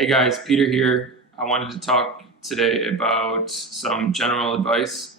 Hey guys, Peter here. I wanted to talk today about some general advice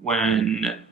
when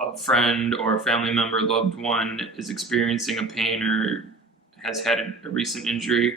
a friend or a family member, loved one is experiencing a pain or has had a recent injury.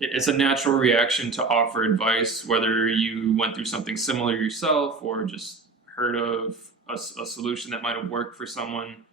It's a natural reaction to offer advice, whether you went through something similar yourself or just heard of a solution that might have worked for someone.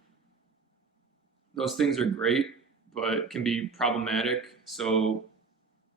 Those things are great, but can be problematic. So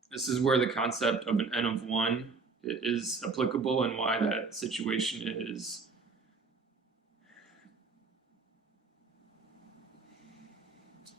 this is where the concept of an N of one is applicable and why that situation is,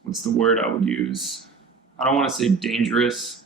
what's the word I would use? I don't want to say dangerous,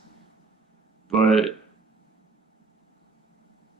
but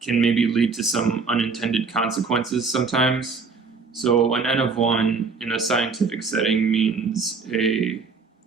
can maybe lead to some unintended consequences sometimes. So an N of one in a scientific setting means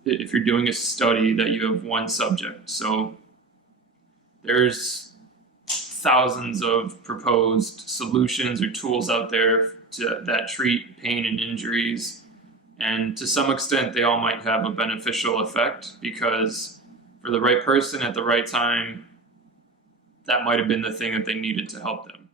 if you're doing a study that you have one subject. So there's thousands of proposed solutions or tools out there that treat pain and injuries. And to some extent, they all might have a beneficial effect because for the right person at the right time, that might have been the thing that they needed to help them.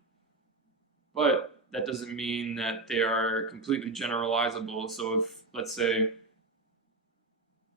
But that doesn't mean that they are completely generalizable. So if, let's say,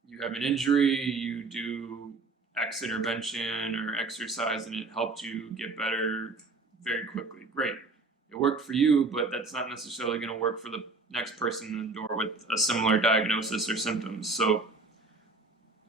you have an injury, you do X intervention or exercise and it helped you get better very quickly. Great. It worked for you, but that's not necessarily going to work for the next person in the door with a similar diagnosis or symptoms. So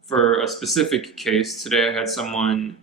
for a specific case, today I had someone,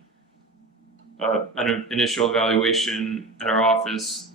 an initial evaluation at our office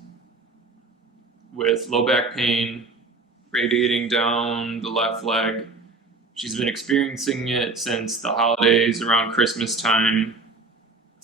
with low back pain, radiating down the left leg. She's been experiencing it since the holidays around Christmas time.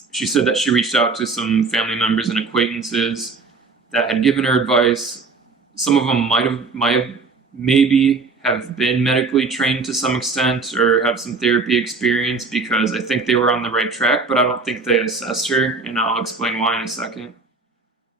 She said that she reached out to some family members and acquaintances that had given her advice. Some of them might have maybe have been medically trained to some extent or have some therapy experience because I think they were on the right track, but I don't think they assessed her, and I'll explain why in a second.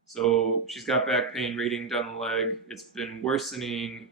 So she's got back pain radiating down the leg. It's been worsening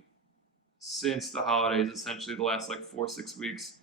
since the holidays, essentially the last like 4 or 6 weeks.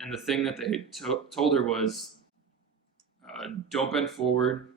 And the thing that they told her was, don't bend forward,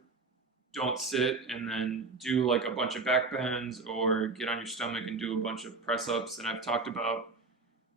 don't sit and then do like a bunch of back bends or get on your stomach and do a bunch of press ups. And I've talked about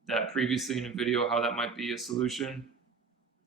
that previously in a video, how that might be a solution.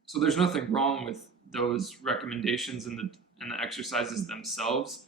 So there's nothing wrong with those recommendations and the exercises themselves,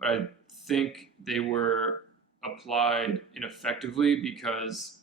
but I think they were applied ineffectively because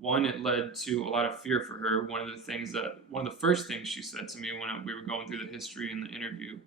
one, it led to a lot of fear for her. One of the first things she said to me when we were going through the history in the interview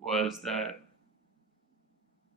was that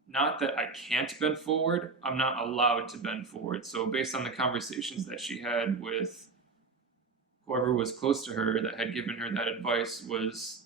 not that I can't bend forward, I'm not allowed to bend forward. So based on the conversations that she had with whoever was close to her that had given her that advice was,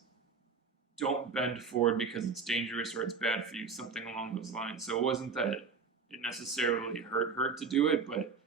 don't bend forward because it's dangerous or it's bad for you, something along those lines. So it wasn't that it necessarily hurt her to do it, but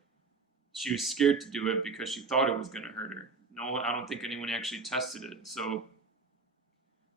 she was scared to do it because she thought it was going to hurt her. No, I don't think anyone actually tested it. So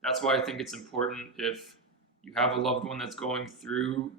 that's why I think it's important, if you have a loved one that's going through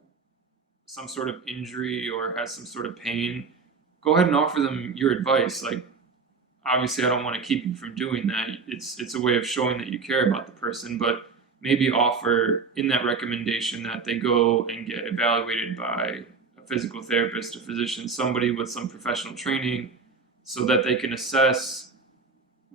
some sort of injury or has some sort of pain, go ahead and offer them your advice. Like, obviously I don't want to keep you from doing that. It's a way of showing that you care about the person, but maybe offer in that recommendation that they go and get evaluated by a physical therapist, a physician, somebody with some professional training, so that they can assess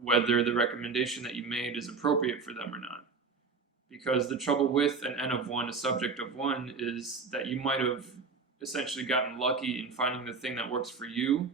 whether the recommendation that you made is appropriate for them or not. Because the trouble with an N of one, a subject of one, is that you might have essentially gotten lucky in finding the thing that works for you,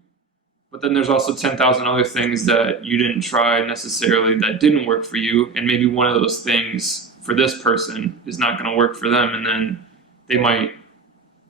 but then there's also 10,000 other things that you didn't try necessarily that didn't work for you, and maybe one of those things for this person is not going to work for them, and then they might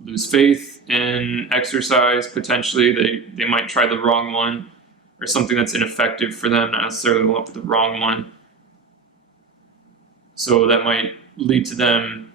lose faith in exercise. Potentially they might try the wrong one or something that's ineffective for them, not necessarily the wrong one. So that might lead to them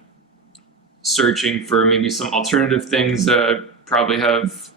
searching for maybe some alternative things that probably have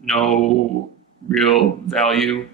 no real value.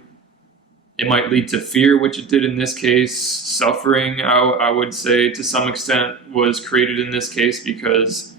It might lead to fear, which it did in this case. Suffering, I would say, to some extent, was created in this case because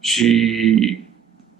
she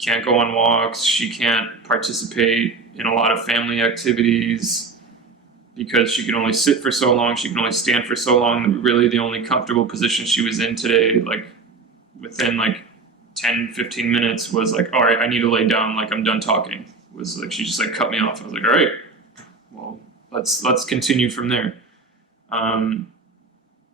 can't go on walks, she can't participate in a lot of family activities. because she can only sit for so long, she can only stand for so long. Really, the only comfortable position she was in today, like within like 10, 15 minutes, was like, all right, I need to lay down, like I'm done talking. It was like she just like cut me off. I was like, all right, well, let's continue from there.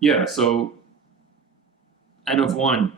Yeah, so N of 1.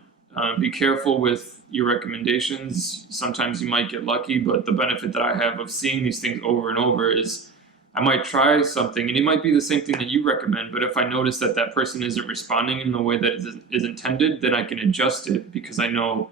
Be careful with your recommendations. Sometimes you might get lucky, but the benefit that I have of seeing these things over and over is I might try something and it might be the same thing that you recommend, but if I notice that that person isn't responding in the way that is intended, then I can adjust it because I know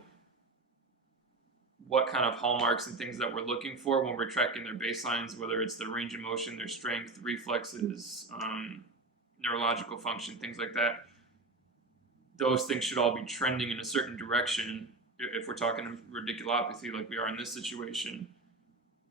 what kind of hallmarks and things that we're looking for when we're tracking their baselines, whether it's their range of motion, their strength, reflexes, neurological function, things like that. Those things should all be trending in a certain direction if we're talking radiculopathy like we are in this situation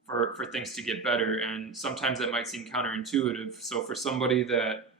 for things to get better. And sometimes that might seem counterintuitive. So for somebody that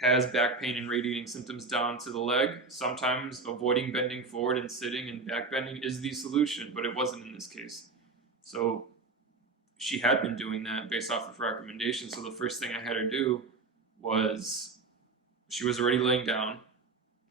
has back pain and radiating symptoms down to the leg, sometimes avoiding bending forward and sitting and back bending is the solution, but it wasn't in this case. So she had been doing that based off of recommendations. So the first thing I had her do was, she was already laying down.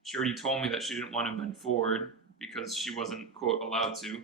She already told me that she didn't want to bend forward because she wasn't, quote, allowed to.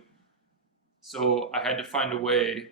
So I had to find a way.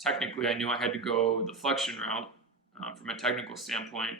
Technically, I knew I had to go the flexion route from a technical standpoint,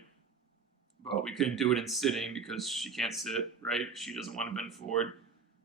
but we couldn't do it in sitting because she can't sit, right? She doesn't want to bend forward.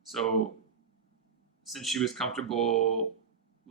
So since she was comfortable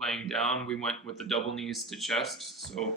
laying down, we went with the double knees to chest. So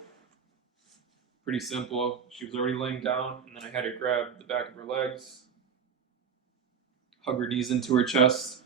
pretty simple. She was already laying down, and then I had her grab the back of her legs, hug her knees into her chest.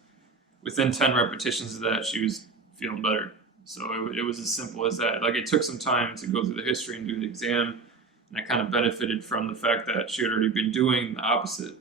Within 10 repetitions of that, she was feeling better. So it was as simple as that. Like, it took some time to go through the history and do the exam, and I kind of benefited from the fact that she had already been doing the opposite,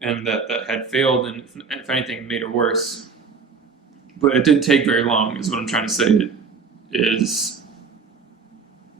and that had failed, and if anything, made her worse. But it didn't take very long, is what I'm trying to say.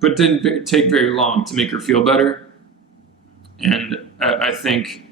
But it didn't take very long to make her feel better, and I think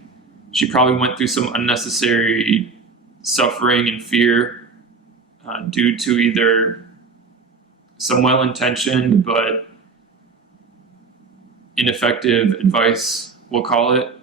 she probably went through some unnecessary suffering and fear due to either some well-intentioned but ineffective advice, we'll call it.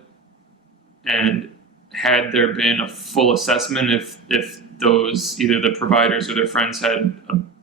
And had there been a full assessment, if those, either the providers or their friends had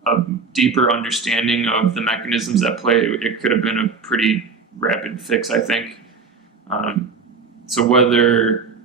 a deeper understanding of the mechanisms at play, it could have been a pretty rapid fix, I think. So whether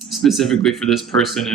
specifically for this person,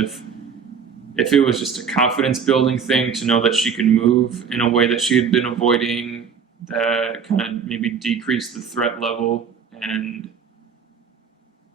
if it was just a confidence building thing to know that she can move in a way that she had been avoiding, that kind of maybe decreased the threat level and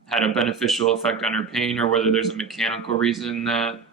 had a beneficial effect on her pain, or whether there's a mechanical reason that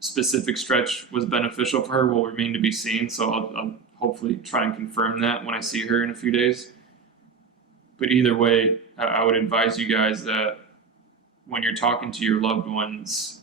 specific stretch was beneficial for her, will remain to be seen. So I'll hopefully try and confirm that when I see her in a few days. But either way, I would advise you guys that when you're talking to your loved ones,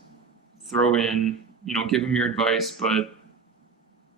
throw in, give them your advice, but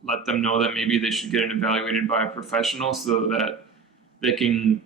let them know that maybe they should get it evaluated by a professional so that they can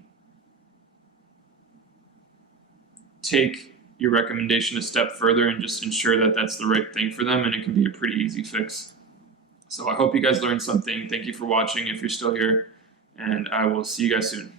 take your recommendation a step further and just ensure that that's the right thing for them, and it can be a pretty easy fix. So I hope you guys learned something. Thank you for watching if you're still here, and I will see you guys soon.